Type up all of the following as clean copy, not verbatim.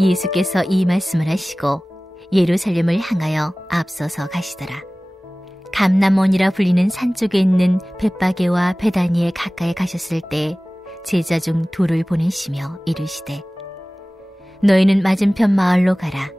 예수께서 이 말씀을 하시고 예루살렘을 향하여 앞서서 가시더라. 감람원이라 불리는 산 쪽에 있는 벳바게와 베다니에 가까이 가셨을 때 제자 중 둘을 보내시며 이르시되 너희는 맞은편 마을로 가라.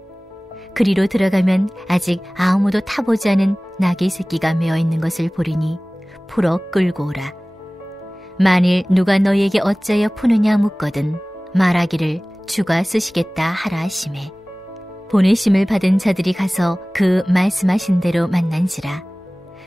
그리로 들어가면 아직 아무도 타보지 않은 나귀 새끼가 메어 있는 것을 보리니 풀어 끌고 오라. 만일 누가 너희에게 어찌하여 푸느냐 묻거든 말하기를 주가 쓰시겠다 하라 하시매 보내심을 받은 자들이 가서 그 말씀하신 대로 만난지라.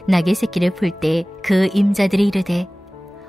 나귀 새끼를 풀 때 그 임자들이 이르되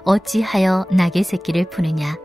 어찌하여 나귀 새끼를 푸느냐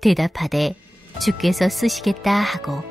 대답하되 주께서 쓰시겠다 하고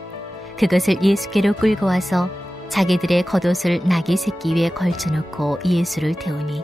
그것을 예수께로 끌고 와서 자기들의 겉옷을 나귀 새끼 위에 걸쳐놓고 예수를 태우니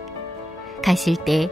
가실 때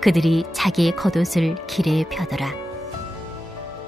그들이 자기의 겉옷을 길에 펴더라.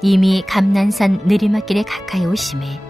이미 감난산 내리막길에 가까이 오심에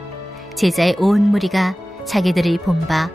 제자의 온 무리가 자기들이 본 바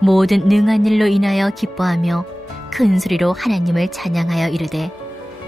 모든 능한 일로 인하여 기뻐하며 큰 소리로 하나님을 찬양하여 이르되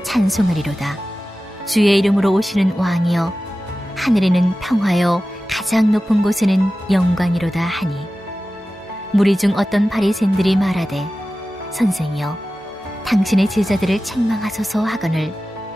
찬송하리로다. 주의 이름으로 오시는 왕이여 하늘에는 평화여 가장 높은 곳에는 영광이로다 하니 무리 중 어떤 바리새인들이 말하되 선생이여 당신의 제자들을 책망하소서 하거늘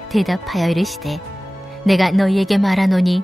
대답하여 이르시되 내가 너희에게 말하노니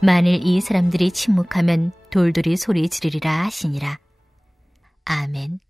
만일 이 사람들이 침묵하면 돌돌이 소리 지르리라 하시니라. 아멘.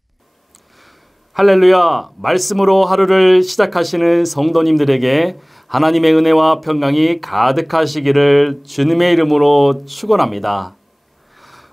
할렐루야. 말씀으로 하루를 시작하시는 성도님들에게 하나님의 은혜와 평강이 가득하시기를 주님의 이름으로 축원합니다.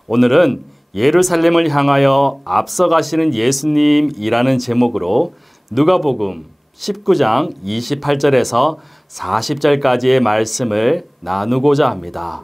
오늘은 예루살렘을 향하여 앞서가시는 예수님이라는 제목으로 누가복음 19장 28절에서 40절까지의 말씀을 나누고자 합니다.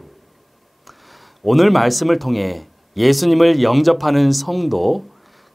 오늘 말씀을 통해 예수님을 영접하는 성도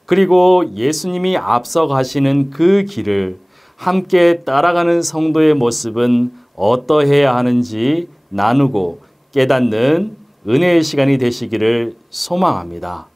그리고 예수님이 앞서가시는 그 길을 함께 따라가는 성도의 모습은 어떠해야 하는지 나누고 깨닫는 은혜의 시간이 되시기를 소망합니다.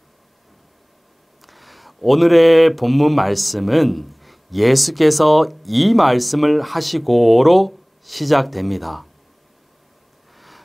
오늘의 본문 말씀은 예수께서 이 말씀을 하시고로 시작됩니다.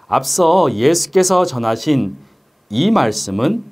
앞서 예수께서 전하신 이 말씀은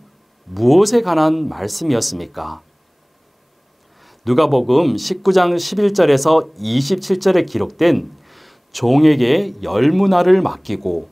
무엇에 관한 말씀이었습니까? 누가복음 19장 11절에서 27절에 기록된 종에게 열문화를 맡기고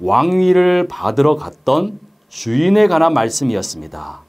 왕위를 받으러 갔던 주인에 관한 말씀이었습니다.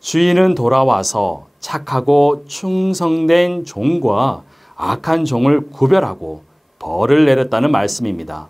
주인은 돌아와서 착하고 충성된 종과 악한 종을 구별하고 벌을 내렸다는 말씀입니다.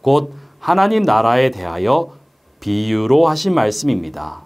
곧 하나님 나라에 대하여 비유로 하신 말씀입니다.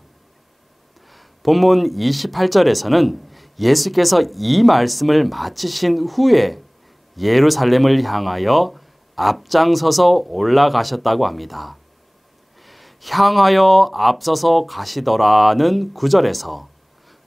본문 28절에서는 예수께서 이 말씀을 마치신 후에 예루살렘을 향하여 앞장서서 올라가셨다고 합니다. 향하여 앞서서 가시더라는 구절에서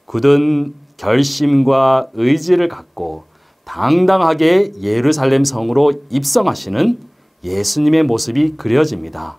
굳은 결심과 의지를 갖고 당당하게 예루살렘 성으로 입성하시는 예수님의 모습이 그려집니다.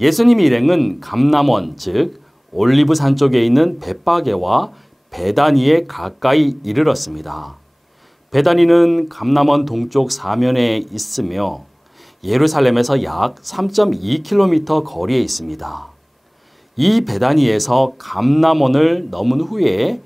예수님의 일행은 감람원 즉 올리브산 쪽에 있는 벳바게와 베다니에 가까이 이르렀습니다. 베다니는 감람원 동쪽 사면에 있으며 예루살렘에서 약 3.2km 거리에 있습니다. 이 베다니에서 감람원을 넘은 후에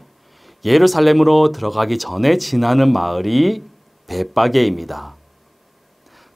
예루살렘으로 들어가기 전에 지나는 마을이 벳바게입니다.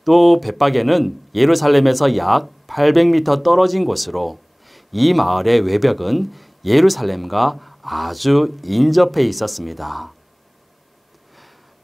또 벳바게는 예루살렘에서 약 800m 떨어진 곳으로 이 마을의 외벽은 예루살렘과 아주 인접해 있었습니다.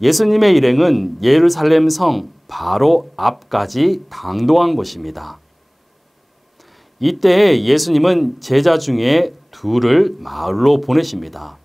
예수님의 일행은 예루살렘 성 바로 앞까지 당도한 곳입니다. 이때 예수님은 제자 중에 둘을 마을로 보내십니다.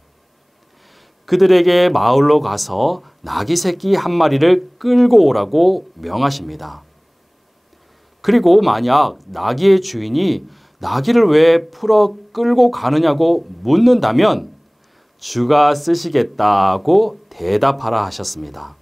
그들에게 마을로 가서 나귀 새끼 한 마리를 끌고 오라고 명하십니다. 그리고 만약 나귀의 주인이 나귀를 왜 풀어 끌고 가느냐고 묻는다면 주가 쓰시겠다고 대답하라 하셨습니다.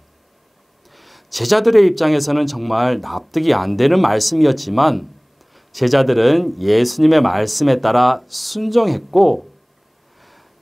제자들의 입장에서는 정말 납득이 안 되는 말씀이었지만 제자들은 예수님의 말씀에 따라 순종했고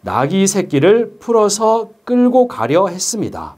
나귀 새끼를 풀어서 끌고 가려 했습니다.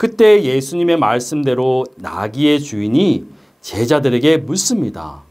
그때 예수님의 말씀대로 나귀의 주인이 제자들에게 묻습니다.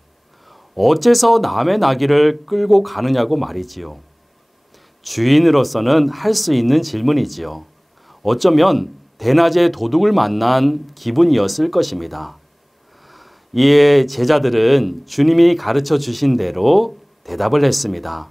어째서 남의 나귀를 끌고 가느냐고 말이지요. 주인으로서는 할 수 있는 질문이지요. 어쩌면 대낮에 도둑을 만난 기분이었을 것입니다. 이에 제자들은 주님이 가르쳐 주신 대로 대답을 했습니다.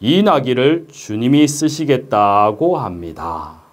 이 나귀를 주님이 쓰시겠다고 합니다.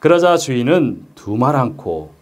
그러자 주인은 두말 않고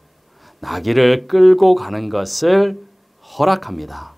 나귀를 끌고 가는 것을 허락합니다.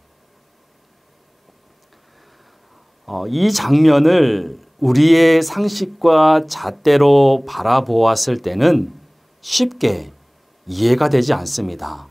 이 장면을 우리의 상식과 잣대로 바라보았을 때는 쉽게 이해가 되지 않습니다.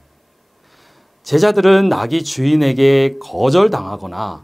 제자들은 나귀 주인에게 거절당하거나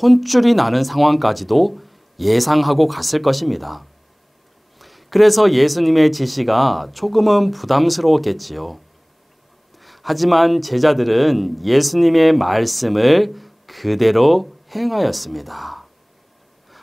혼쭐이 나는 상황까지도 예상하고 갔을 것입니다. 그래서 예수님의 지시가 조금은 부담스러웠겠지요. 하지만 제자들은 예수님의 말씀을 그대로 행하였습니다.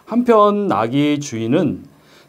한편 나귀 주인은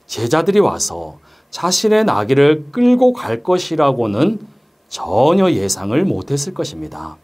제자들이 와서 자신의 나귀를 끌고 갈 것이라고는 전혀 예상을 못했을 것입니다.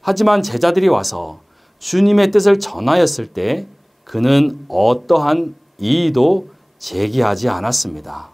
하지만 제자들이 와서 주님의 뜻을 전하였을 때 그는 어떠한 이의도 제기하지 않았습니다.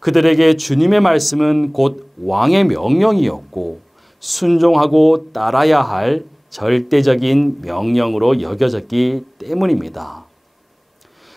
그들에게 주님의 말씀은 곧 왕의 명령이었고 순종하고 따라야 할 절대적인 명령으로 여겨졌기 때문입니다.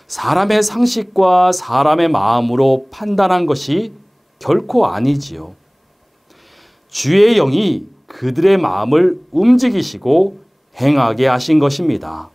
사람의 상식과 사람의 마음으로 판단한 것이 결코 아니지요. 주의 영이 그들의 마음을 움직이시고 행하게 하신 것입니다.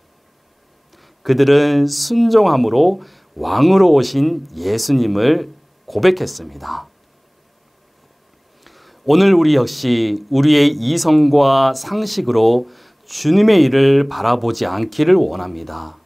그들은 순종함으로 왕으로 오신 예수님을 고백했습니다. 오늘 우리 역시 우리의 이성과 상식으로 주님의 일을 바라보지 않기를 원합니다.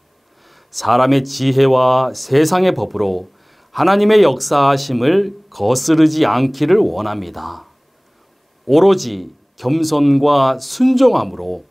사람의 지혜와 세상의 법으로 하나님의 역사하심을 거스르지 않기를 원합니다. 오로지 겸손과 순종함으로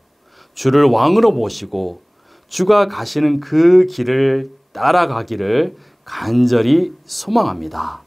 주를 왕으로 모시고 주가 가시는 그 길을 따라가기를 간절히 소망합니다.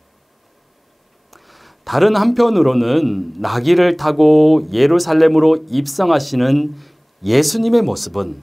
다른 한편으로는 나귀를 타고 예루살렘으로 입성하시는 예수님의 모습은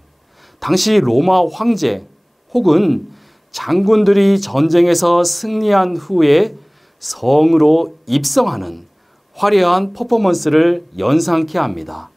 당시 로마 황제 혹은 장군들이 전쟁에서 승리한 후에 성으로 입성하는 화려한 퍼포먼스를 연상케 합니다.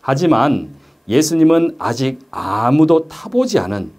하지만 예수님은 아직 아무도 타보지 않은,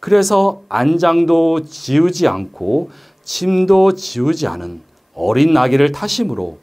그래서 안장도 지우지 않고 짐도 지우지 않은 어린 나귀를 타심으로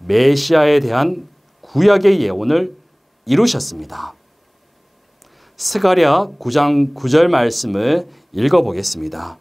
메시아에 대한 구약의 예언을 이루셨습니다. 스가랴 9장 9절 말씀을 읽어보겠습니다.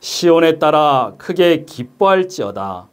시온에 따라 크게 기뻐할지어다.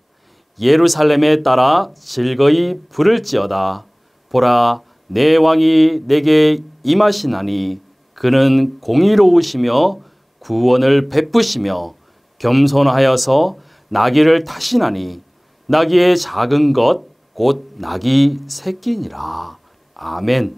예루살렘에 따라 즐거이 부를지어다. 보라, 내 왕이 내게 임하시나니 그는 공의로우시며 구원을 베푸시며 겸손하여서 나귀를 타시나니 나귀의 작은 것 곧 나귀 새끼니라. 아멘.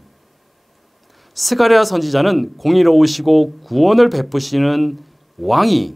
스가랴 선지자는 공의로우시고 구원을 베푸시는 왕이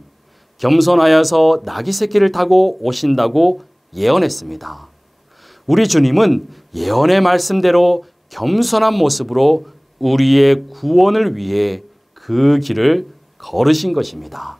겸손하여서 나귀 새끼를 타고 오신다고 예언했습니다. 우리 주님은 예언의 말씀대로 겸손한 모습으로 우리의 구원을 위해 그 길을 걸으신 것입니다.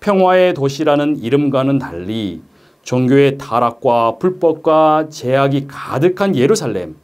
평화의 도시라는 이름과는 달리 종교의 타락과 불법과 제약이 가득한 예루살렘,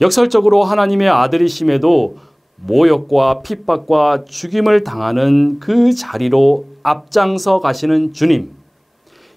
역설적으로 하나님의 아들이심에도 모욕과 핍박과 죽임을 당하는 그 자리로 앞장서 가시는 주님,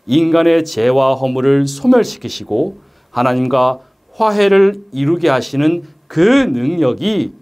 인간의 죄와 허물을 소멸시키시고 하나님과 화해를 이루게 하시는 그 능력이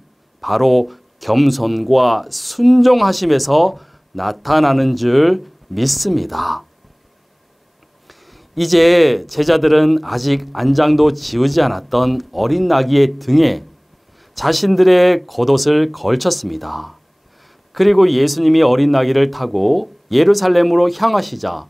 바로 겸손과 순종하심에서 나타나는 줄 믿습니다. 이제 제자들은 아직 안장도 지우지 않았던 어린 나귀의 등에 자신들의 겉옷을 걸쳤습니다. 그리고 예수님이 어린 나귀를 타고 예루살렘으로 향하시자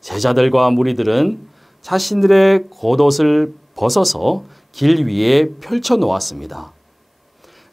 제자들과 무리들은 자신들의 겉옷을 벗어서 길 위에 펼쳐 놓았습니다.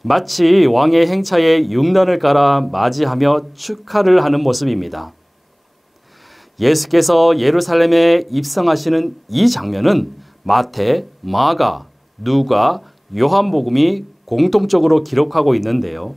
마치 왕의 행차에 융단을 깔아 맞이하며 축하를 하는 모습입니다. 예수께서 예루살렘에 입성하시는 이 장면은 마태, 마가, 누가, 요한복음이 공통적으로 기록하고 있는데요.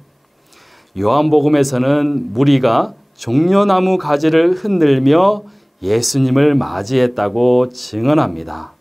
요한복음에서는 무리가 종려나무 가지를 흔들며 예수님을 맞이했다고 증언합니다.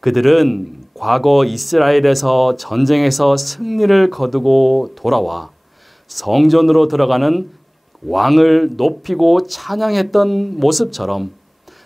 그들은 과거 이스라엘에서 전쟁에서 승리를 거두고 돌아와 성전으로 들어가는 왕을 높이고 찬양했던 모습처럼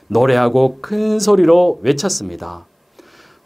노래하고 큰 소리로 외쳤습니다.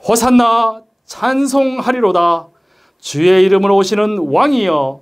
호산나 찬송하리로다. 주의 이름으로 오시는 왕이여.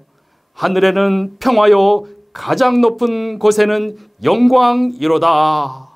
하늘에는 평화요 가장 높은 곳에는 영광이로다.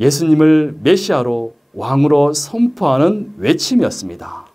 예수님을 메시아로 왕으로 선포하는 외침이었습니다.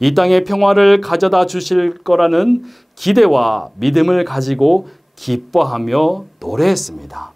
이 땅에 평화를 가져다 주실 거라는 기대와 믿음을 가지고 기뻐하며 노래했습니다.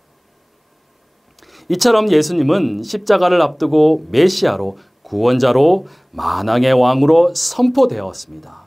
이처럼 예수님은 십자가를 앞두고 메시아로 구원자로 만왕의 왕으로 선포되었습니다.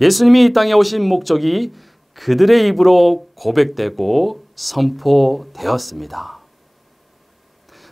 예수님이 이 땅에 오신 목적이 그들의 입으로 고백되고 선포되었습니다.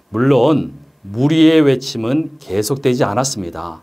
물론 무리의 외침은 계속되지 않았습니다.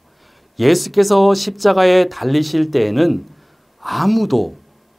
예수께서 십자가에 달리실 때에는 아무도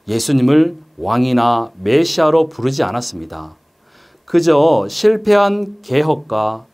예수님을 왕이나 메시아로 부르지 않았습니다. 그저 실패한 개혁과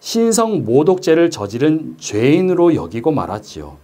신성 모독죄를 저지른 죄인으로 여기고 말았지요.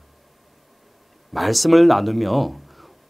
말씀을 나누며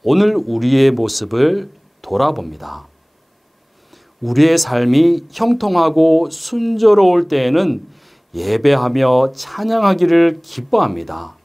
오늘 우리의 모습을 돌아봅니다. 우리의 삶이 형통하고 순조로울 때에는 예배하며 찬양하기를 기뻐합니다.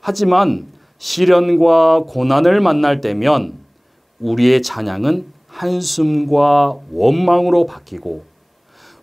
하지만 시련과 고난을 만날 때면 우리의 찬양은 한숨과 원망으로 바뀌고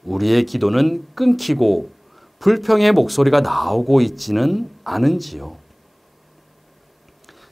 우리의 기도는 끊기고 불평의 목소리가 나오고 있지는 않은지요.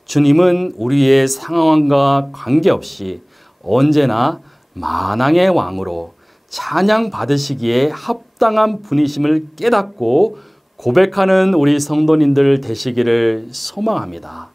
주님은 우리의 상황과 관계없이 언제나 만왕의 왕으로 찬양 받으시기에 합당한 분이심을 깨닫고 고백하는 우리 성도님들 되시기를 소망합니다.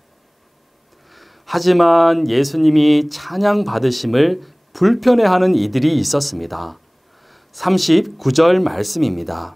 하지만 예수님이 찬양 받으심을 불편해하는 이들이 있었습니다. 39절 말씀입니다.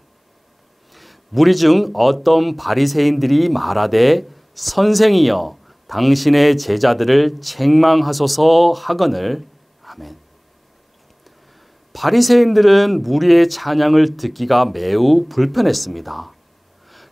무리 중 어떤 바리새인들이 말하되 선생이여 당신의 제자들을 책망하소서 하거늘. 아멘. 바리새인들은 무리의 찬양을 듣기가 매우 불편했습니다.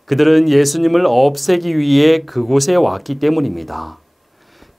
그들은 예수님을 없애기 위해 그곳에 왔기 때문입니다.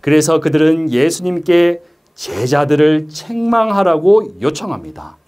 그래서 그들은 예수님께 제자들을 책망하라고 요청합니다.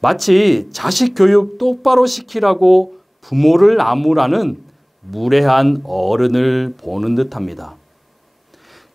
마치 자식 교육 똑바로 시키라고 부모를 나무라는 무례한 어른을 보는 듯합니다.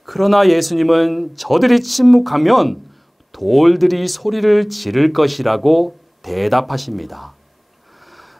그러나 예수님은 저들이 침묵하면 돌들이 소리를 지를 것이라고 대답하십니다.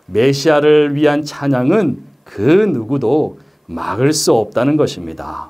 메시아를 위한 찬양은 그 누구도 막을 수 없다는 것입니다.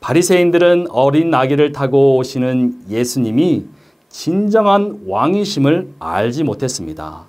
바리새인들은 어린 나귀를 타고 오시는 예수님이 진정한 왕이심을 알지 못했습니다.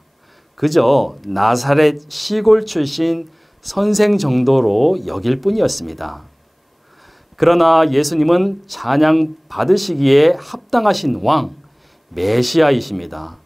그저 나사렛 시골 출신 선생 정도로 여길 뿐이었습니다. 그러나 예수님은 찬양 받으시기에 합당하신 왕, 메시아이십니다.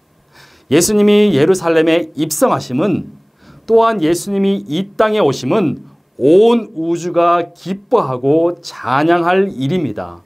예수님이 예루살렘에 입성하심은 또한 예수님이 이 땅에 오심은 온 우주가 기뻐하고 찬양할 일입니다.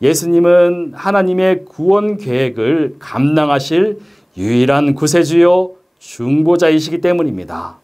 예수님은 하나님의 구원 계획을 감당하실 유일한 구세주요 중보자이시기 때문입니다.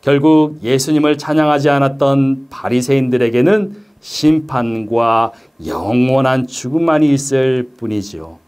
결국 예수님을 찬양하지 않았던 바리새인들에게는 심판과 영원한 죽음만이 있을 뿐이지요.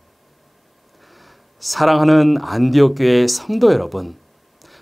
사랑하는 안디옥 교회 성도 여러분,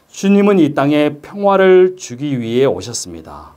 주님은 이 땅에 평화를 주기 위해 오셨습니다.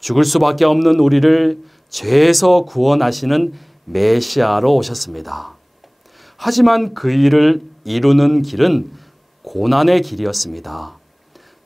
죽을 수밖에 없는 우리를 죄에서 구원하시는 메시아로 오셨습니다. 하지만 그 일을 이루는 길은 고난의 길이었습니다.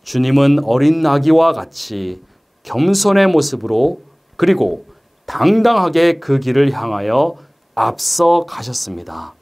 주님은 어린 나귀와 같이 겸손의 모습으로 그리고 당당하게 그 길을 향하여 앞서 가셨습니다.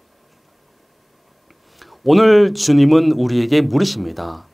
오늘 주님은 우리에게 물으십니다.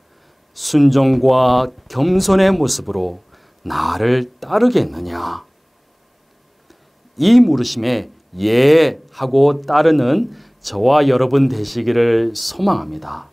순종과 겸손의 모습으로 나를 따르겠느냐? 이 물으심에 예 하고 따르는 저와 여러분 되시기를 소망합니다.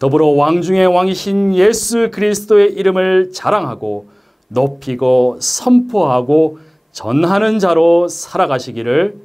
더불어 왕 중의 왕이신 예수 그리스도의 이름을 자랑하고 높이고 선포하고 전하는 자로 살아가시기를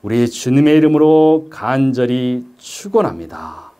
우리 주님의 이름으로 간절히 축원합니다.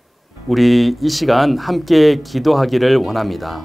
우리 이 시간 함께 기도하기를 원합니다.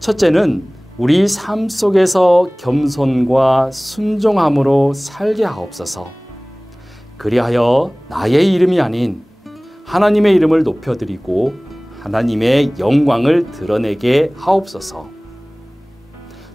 첫째는 우리 삶 속에서 겸손과 순종함으로 살게 하옵소서. 그리하여 나의 이름이 아닌 하나님의 이름을 높여드리고 하나님의 영광을 드러내게 하옵소서.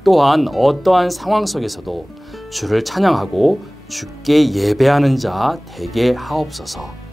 또한 어떠한 상황 속에서도 주를 찬양하고 주께 예배하는 자 되게 하옵소서.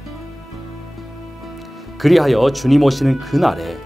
그리하여 주님 오시는 그날에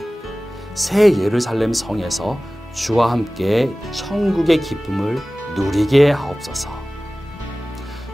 새 예루살렘 성에서 주와 함께 천국의 기쁨을 누리게 하옵소서.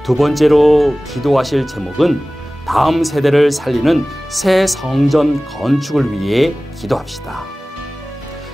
두 번째로 기도하실 제목은 다음 세대를 살리는 새 성전 건축을 위해 기도합시다.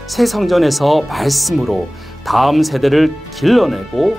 새 성전에서 말씀으로 다음 세대를 길러내고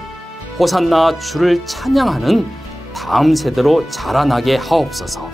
호산나 주를 찬양하는 다음 세대로 자라나게 하옵소서.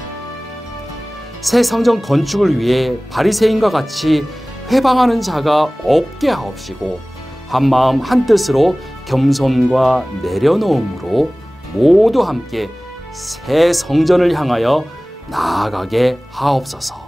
새 성전 건축을 위해 바리새인과 같이 회방하는 자가 없게 하옵시고 한마음 한뜻으로 겸손과 내려놓음으로 모두 함께 새 성전을 향하여 나아가게 하옵소서.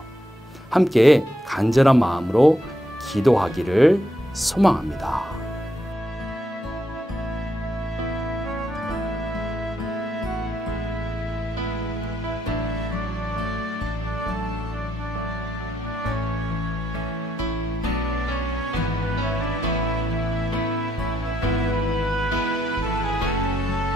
함께 간절한 마음으로 기도하기를 소망합니다.